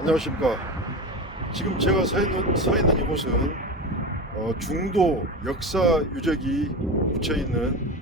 안녕하십니까. 지금 제가 서 있는 이곳은 중도 역사 유적이 붙여 있는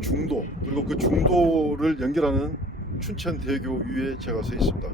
중도, 그리고 그 중도를 연결하는 춘천대교 위에 제가 서 있습니다.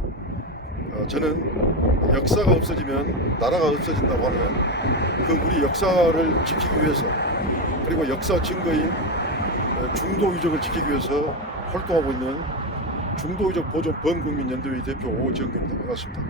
저는 역사가 없어지면 나라가 없어진다고 하는 그 우리 역사를 지키기 위해서, 그리고 역사 증거인 중도 유적을 지키기 위해서 활동하고 있는 중도유적 보존 범국민연대회 대표 오정규입니다. 반갑습니다.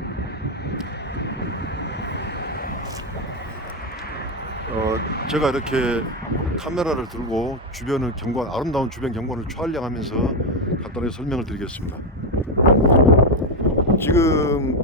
제가 이렇게 카메라를 들고 주변을 아름다운 주변 경관을 촬영하면서 간단하게 설명을 드리겠습니다. 지금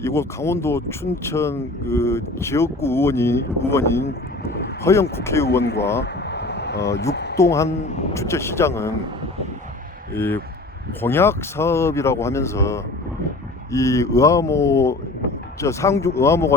이곳 강원도 춘천 지역구 의원인 허영 국회의원과 육동한 춘천시장은 이 공약 사업이라고 하면서 이 의암호가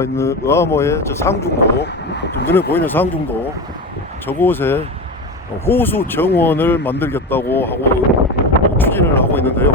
있는 의암호의 상중도, 좀 눈에 보이는 상중도, 저곳에 호수 정원을 만들겠다고 하고 추진을 하고 있는데요.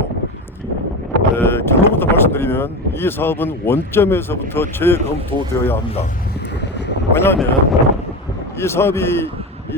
결론부터 말씀드리면 이 사업은 원점에서부터 재검토되어야 합니다. 왜냐하면 이 사업이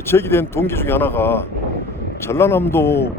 제기된 동기 중에 하나가 전라남도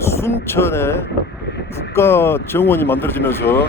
순천에 국가 정원이 만들어지면서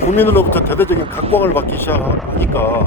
국민들로부터 대대적인 각광을 받기 시작하니까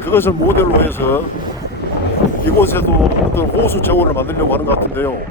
그것을 모델로 해서 이곳에도 어떤 호수 정원을 만들려고 하는 것 같은데요.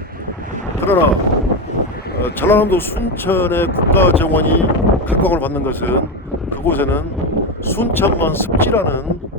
그러나 전라남도 순천의 국가 정원이 각광을 받는 것은 그곳에는 순천만 습지라는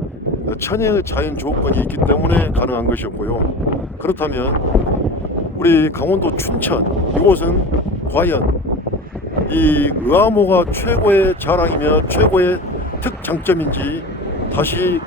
천혜의 자연 조건이 있기 때문에 가능한 것이었고요. 그렇다면 우리 강원도 춘천 이곳은 과연 이 의암호가 최고의 자랑이며 최고의 특장점인지 다시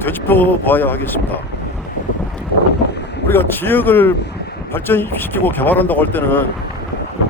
되짚어 봐야 하겠습니다. 우리가 지역을 발전시키고 개발한다고 할 때는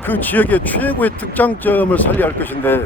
그 지역의 최고의 특장점을 살려야 할 것인데,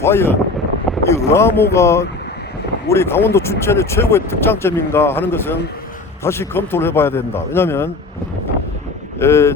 과연 이 의암호가 우리 강원도 춘천의 최고의 특장점인가 하는 것은 다시 검토를 해봐야 된다. 왜냐하면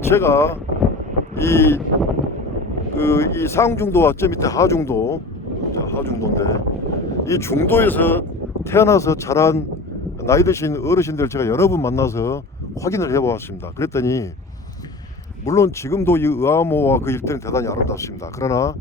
제가 이 상중도와 저 밑에 하중도인데, 이 중도에서 태어나서 자란 나이 드신 어르신들 제가 여러 분 만나서 확인을 해보았습니다. 그랬더니 물론 지금도 이 의암호와 그 일대는 대단히 아름답습니다. 그러나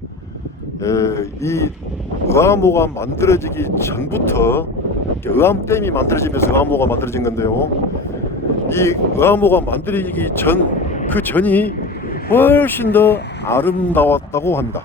이 의암호가 만들어지기 전부터, 의암댐이 만들어지면서 의암호가 만들어진 건데요, 이 의암호가 만들어지기 전 그 전이 훨씬 더 아름다웠다고 합니다.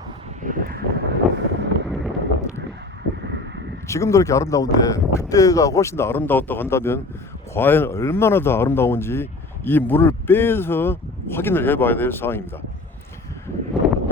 지금도 이렇게 아름다운데 그때가 훨씬 더 아름다웠다고 한다면 과연 얼마나 더 아름다운지 이 물을 빼서 확인을 해봐야 될 상황입니다.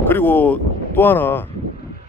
그리고 또 하나,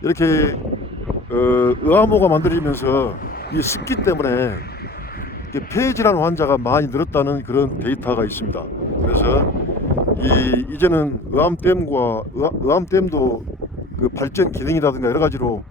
이렇게 의암호가 만들어지면서 이 습기 때문에 폐질환 환자가 많이 늘었다는 그런 데이터가 있습니다. 그래서 이제는 의암댐도 그 발전 기능이라든가 여러 가지로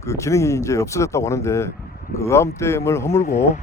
그 기능이 이제 없어졌다고 하는데, 그 의암댐을 허물고,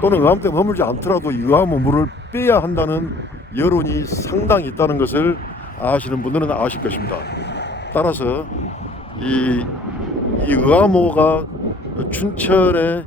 또는 의암댐 허물지 않더라도 이 의암호 물을 빼야 한다는 여론이 상당히 있다는 것을 아시는 분들은 아실 것입니다. 따라서 이 의암호가 춘천의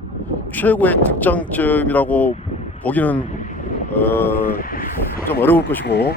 최고의 특장점이라고 보기는 좀 어려울 것이고,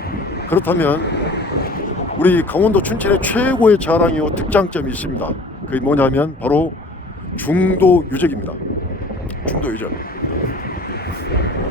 그렇다면 우리 강원도 춘천의 최고의 자랑이요 특장점이 있습니다. 그게 뭐냐면 바로 중도 유적입니다. 중도 유적.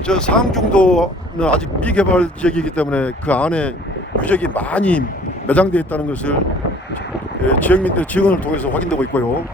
저 상중도는 아직 미개발 지역이기 때문에 그 안에 유적이 많이 매장되어 있다는 것을 지역민들의 증언을 통해서 확인되고 있고요.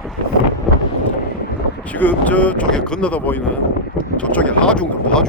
지금 저쪽에 건너다 보이는 저쪽에 하중도입니다.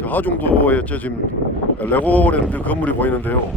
하중도에 지금 레고랜드 건물이 보이는데요.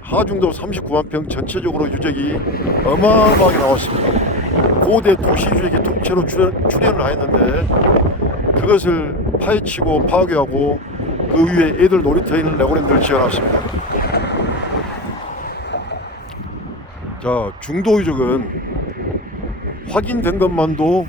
하중도 39만 평 전체적으로 유적이 어마어마하게 나왔습니다. 고대 도시 유적이 통째로 출현을 하였는데, 그것을 파헤치고 파괴하고 그 위에 애들 놀이터 있는 레고랜드를 지어놨습니다. 자, 중도 유적은 확인된 것만도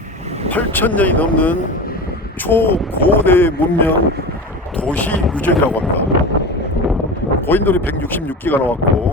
8,000년이 넘는 초고대 문명 도시 유적이라고 합니다. 고인돌이 166기가 나왔고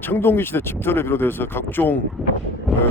청동기 시대 집터를 비롯해서 각종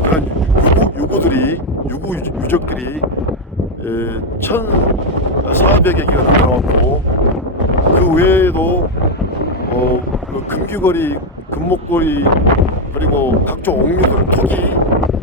그런 유구 유적들이 1,400여 개가 나왔고, 그 외에도 금귀거리, 금목걸이, 그리고 각종 옥류들, 토기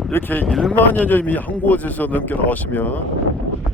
이렇게 1만여 점이 한 곳에서 넘게 나왔으며,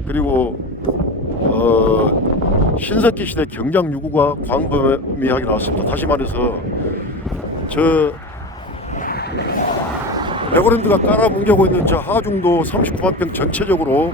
그리고 신석기 시대 경장 유구가 광범위하게 나왔습니다. 다시 말해서 저 레고랜드가 깔아뭉개고 있는 저 하중도 39만 평 전체적으로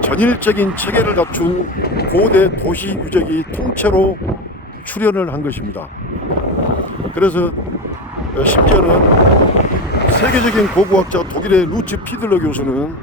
전일적인 체계를 갖춘 고대 도시 유적이 통째로 출현을 한 것입니다. 그래서 심지어는 세계적인 고고학자 독일의 루츠 피들러 교수는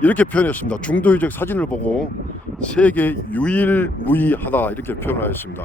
이렇게 표현했습니다. 중도 유적 사진을 보고 세계 유일무이하다 이렇게 표현하였습니다.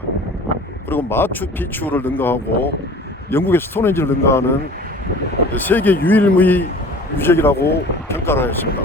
그리고 마추픽추를 능가하고 영국의 스톤헨지를 능가하는 세계 유일무이 유적이라고 평가를 하였습니다.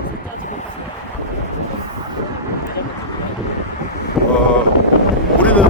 우리는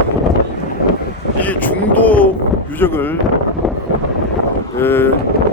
이 중도 유적을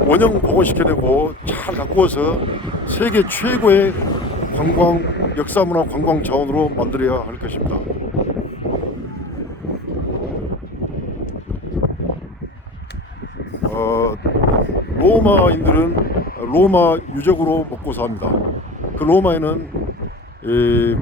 원형 복원시켜내고 잘 가꾸어서 세계 최고의 역사문화 관광 자원으로 만들어야 할 것입니다. 로마인들은 로마 유적으로 먹고 삽니다. 그 로마에는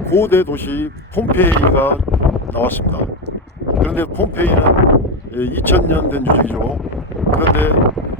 고대 도시 폼페이가 나왔습니다. 그런데 폼페이는 2000년 된 유적이죠. 그런데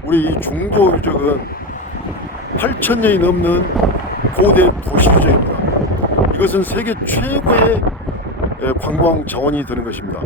우리 이 중도 유적은 8,000년이 넘는 고대 도시 유적입니다. 이것은 세계 최고의 관광 자원이 되는 것입니다.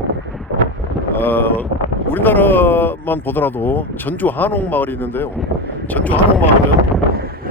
우리나라만 보더라도 전주 한옥마을이 있는데요. 전주 한옥마을은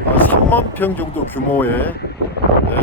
3만 평 정도 규모의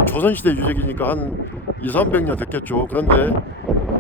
조선시대 유적이니까 한 200~300년 됐겠죠. 그런데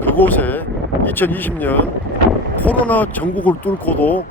그곳에 2020년 코로나 전국을 뚫고도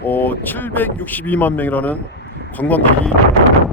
762만 명이라는 관광객이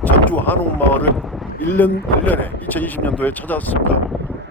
전주 한옥마을을 1년에 2020년도에 찾았습니다.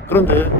그런데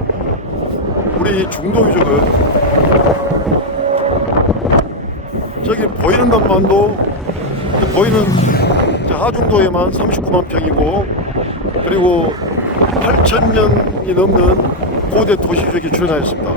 우리 중도 유적은 저기 보이는 것만도 보이는 하중도에만 39만 평이고, 그리고 8,000년이 넘는 고대 도시유적이 출현하였습니다.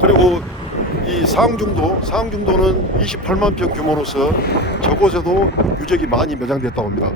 그리고 이 상중도는 28만 평 규모로서 저곳에도 유적이 많이 매장됐다고 합니다.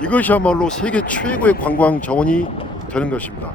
이것이야말로 세계 최고의 관광 자원이 되는 것입니다.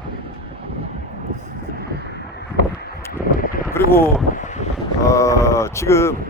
그리고 지금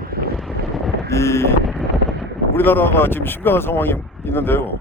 이 우리나라가 지금 심각한 상황이 있는데요.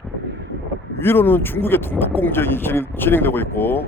위로는 중국의 동북 공정이 진행되고 있고,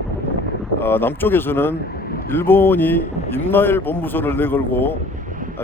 남쪽에서는 일본이 임나엘 본부서를 내걸고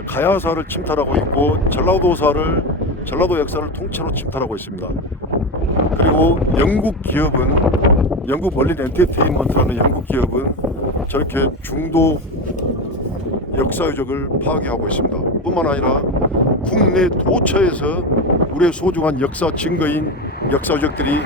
가야사를 침탈하고 있고, 전라도 역사를 통째로 침탈하고 있습니다. 그리고 영국 멀린 엔터테인먼트라는 영국 기업은 저렇게 중도 역사 유적을 파괴하고 있습니다. 뿐만 아니라 국내 도처에서 우리의 소중한 역사 증거인 역사 유적들이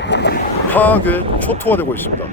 파괴 초토화되고 있습니다.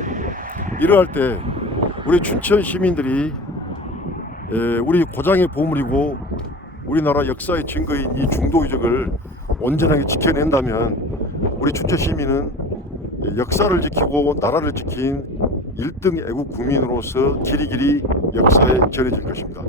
이러할 때 우리 춘천 시민들이 우리 고장의 보물이고 우리나라 역사의 증거인 이 중도 유적을 온전하게 지켜낸다면 우리 춘천 시민은 역사를 지키고 나라를 지킨 1등 애국 국민으로서 길이길이 역사에 전해질 것입니다.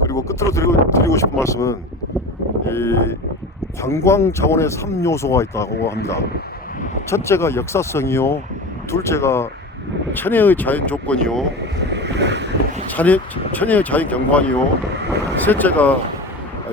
그리고 끝으로 드리고 싶은 말씀은 이 관광 자원의 3요소가 있다고 합니다. 첫째가 역사성이요, 둘째가 천혜의 자연 조건이요, 천혜의 자연 경관이요, 셋째가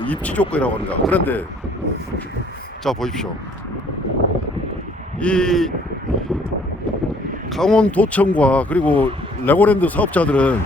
입지 조건이라고 합니다. 그런데 자 보십시오. 이 강원도청과 그리고 레고랜드 사업자들은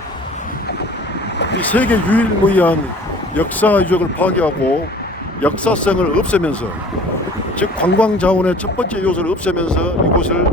이 세계 유일무이한 역사 유적을 파괴하고 역사성을 없애면서, 즉 관광 자원의 첫 번째 요소를 없애면서 이곳을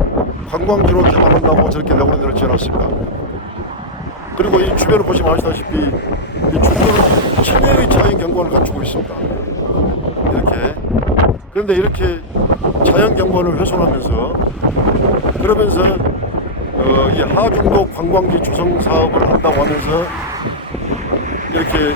관광지로 개발한다고 저렇게 레고랜드를 지어놨습니다. 그리고 이 주변을 보시면 아시다시피 이 중도는 천혜의 자연 경관을 갖추고 있습니다. 이렇게. 그런데 이렇게 자연경관을 훼손하면서 그러면서 이 하중도 관광지 조성 사업을 한다고 하면서 이렇게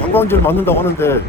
관광지를 만든다고 하는데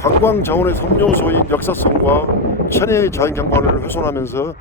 관광 자원의 3요소인 역사성과 천혜의 자연경관을 훼손하면서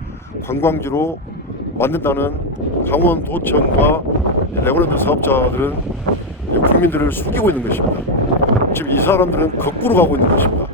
관광지로 만든다는 강원도청과 레고랜드 사업자들은 국민들을 속이고 있는 것입니다. 지금 이 사람들은 거꾸로 가고 있는 것입니다.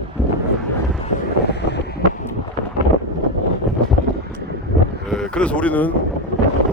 그래서 우리는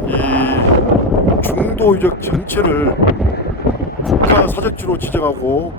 이 중도 유적 전체를 국가 사적지로 지정하고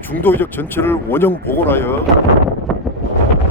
중도 유적 전체를 원형 복원하여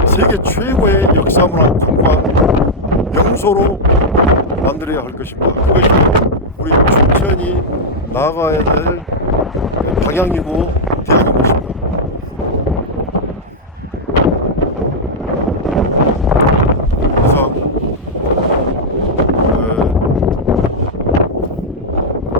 세계 최고의 역사문화 관광 명소로 만들어야 할 것입니다. 그것이 우리 춘천이 나아가야 될 방향이고 대안인 것입니다. 이상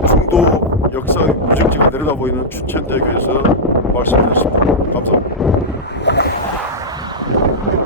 중도 역사 유적지가 내려다 보이는 춘천대교에서 말씀드렸습니다.